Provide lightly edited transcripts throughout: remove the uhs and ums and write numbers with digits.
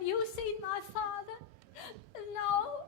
Have you seen my father? No.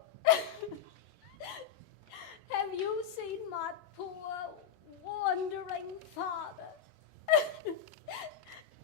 Have you seen my poor, wandering father?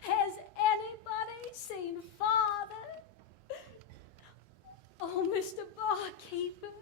Has anybody seen father? Oh, Mr. Barkeeper.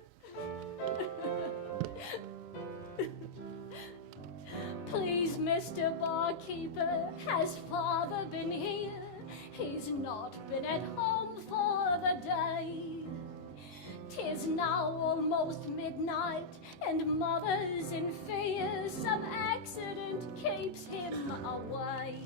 Please, Mr. Barkeeper, has father been here? He's not been at home for the day. 'Tis now almost midnight, and mother's in fear some accident keeps him away.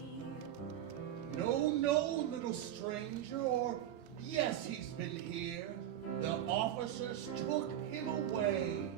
No, no, little stranger, or yes, he's been here. The officers took him away.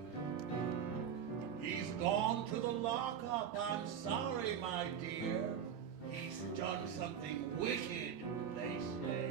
He's gone to the lockup, I'm sorry, my dear. He's done something wicked, they say.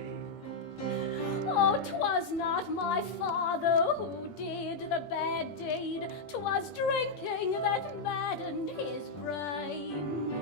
Oh, 'twas not my father who did the bad deed. 'Twas drinking that maddened his brain.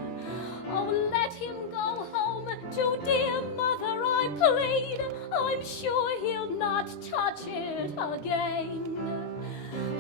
Oh, let him go home to dear mother, I plead. I'm sure he'll not touch it again.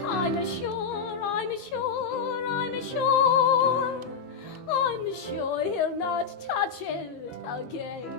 I'm sure he'll not touch it again.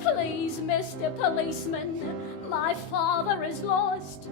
Please, Mr. Policeman, my father is lost.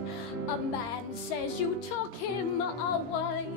A man says you took him away.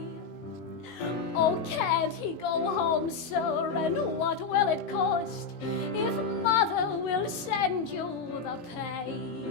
Oh, can't he go home, sir, and what will it cost if mother will send you the pay?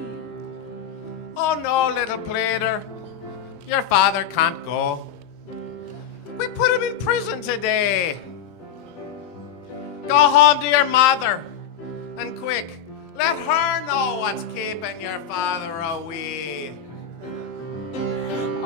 Oh no, little plater. Your father can't go. We put him in prison today. Go home to your mother. And quick, let her know what's keeping your father away.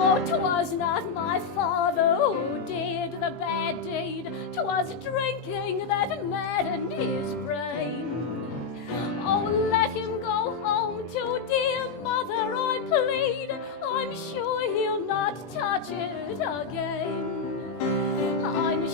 Oh, 'twas not my father who did the bad deed. 'Twas drinking that maddened his brain. Oh, let him go home to dear mother, I plead. I'm sure he'll not touch it again. I'm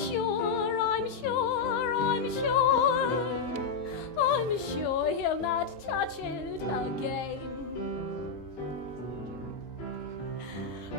sure he'll not touch it again.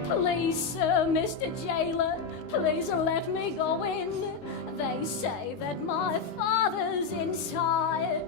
Please, sir, Mr. Jailer, please let me go in. They say that my father's inside.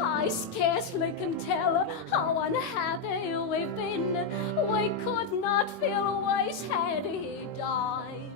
I scarcely can tell how unhappy we've been. We could not feel worse had he died.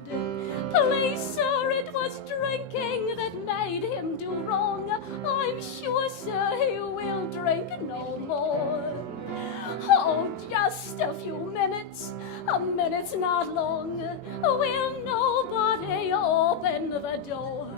Please, sir, it was drinking that made him do wrong. I'm sure, sir, he will drink no more. Oh, just a few minutes, a minute's not long. Will nobody open the door?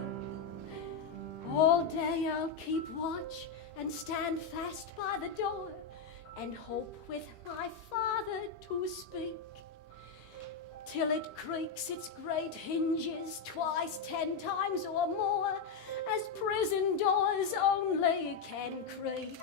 All day I'll keep watch and stand fast by the door and hope with my father to speak, till it creaks its great hinges twice, 10 times or more, as prison doors only can creak.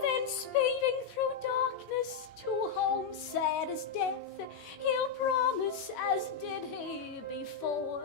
Then speeding through darkness to home sad as death, he'll promise as did he before.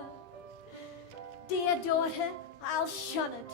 Dear daughter, I'll shun it.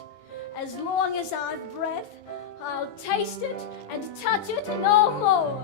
As long as I've breath, I'll taste it and touch it no more.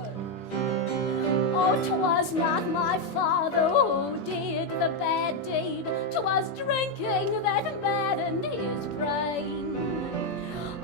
Oh, 'twas not my father who did the bad deed. 'Twas drinking that maddened his brain.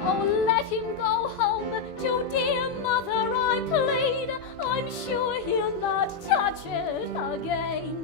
Oh, let him go home to dear mother, I plead. I'm sure he'll not touch it again.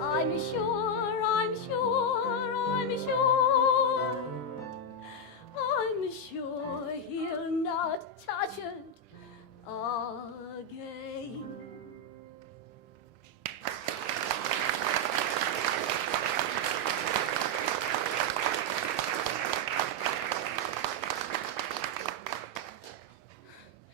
I'm sure he'll not touch it again.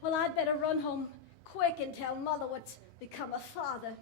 Well, I'd better run home quick and tell mother what's become of father.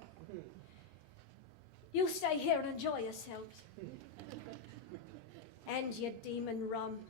You stay here and enjoy yourselves. And your demon rum.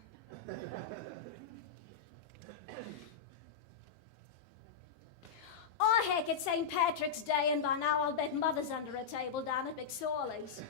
Oh, heck, it's St. Patrick's Day, and by now I'll bet mother's under a table down at McSorley's.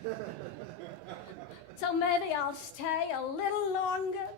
So maybe I'll stay a little longer.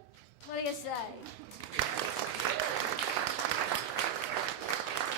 What do you say?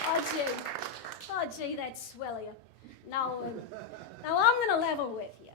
Oh, gee, that's swell of you. Now I'm going to level with you.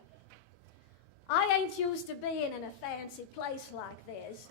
I ain't used to being in a fancy place like this,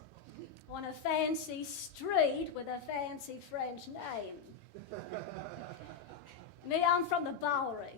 on a fancy street with a fancy French name. Me, I'm from the Bowery.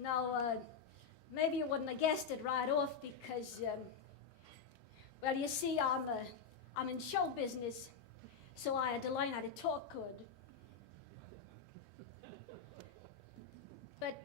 No, maybe you wouldn't have guessed it right off because, well, you see, I'm in show business, so I had to learn how to talk good. But,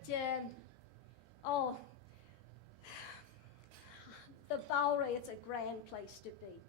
the Bowery, it's a grand place to be.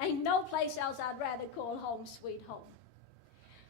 Ain't no place else I'd rather call home sweet home.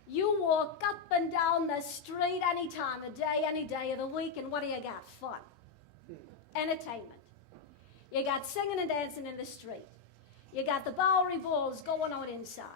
You walk up and down the street any time of day, any day of the week, and what do you got? Fun. Entertainment. You got singing and dancing in the street. You got the Bowery Balls going on inside.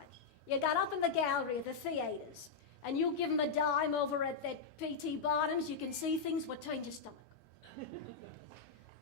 You got up in the gallery of the theaters, and you give them a dime over at that P.T. Barnum's, you can see things would turn your stomach.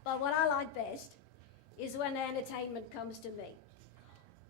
But what I like best is when the entertainment comes to me.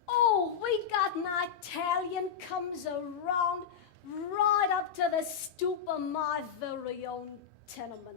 Oh, we got an Italian comes around right up to the stoop of my very own tenement.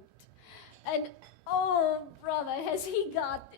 And, oh, brother, has he got...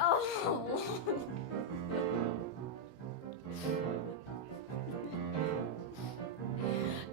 Oh...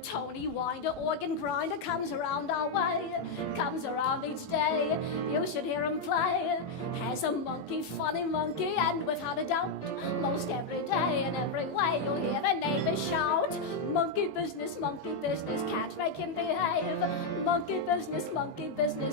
Tony Winder, organ grinder, comes around our way, comes around each day. You should hear him play. Has a monkey, funny monkey, and without a doubt, most every day and every way you'll hear the neighbors shout. Monkey business, can't make him behave. Monkey business,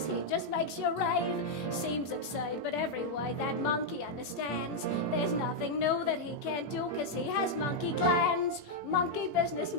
he just makes you rave. Seems absurd, but every way that monkey understands. There's nothing new that he can't do, 'cause he has monkey glands. Monkey business,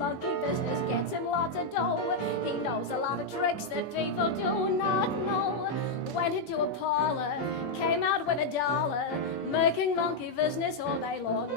gets him lots of dough. He knows a lot of tricks that people do not know. Went into a parlor, came out with $1, making monkey business all day long.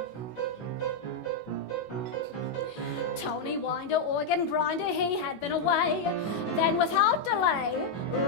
Tony Winder, organ grinder, he had been away. Then without delay,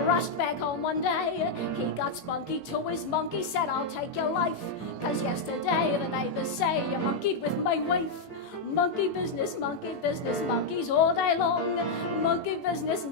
rushed back home one day. He got spunky to his monkey, said, I'll take your life. 'Cause yesterday the neighbors say you monkeyed with my wife. Monkey business, monkeys all day long. Monkey business,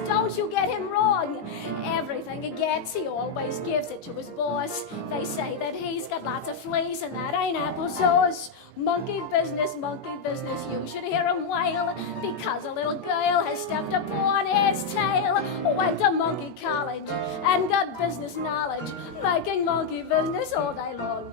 don't you get him wrong. Everything he gets, he always gives it to his boss. They say that he's got lots of fleas and that ain't applesauce. Monkey business, you should hear him wail, because a little girl has stepped upon his tail. Went to monkey college and got business knowledge, making monkey business all day long.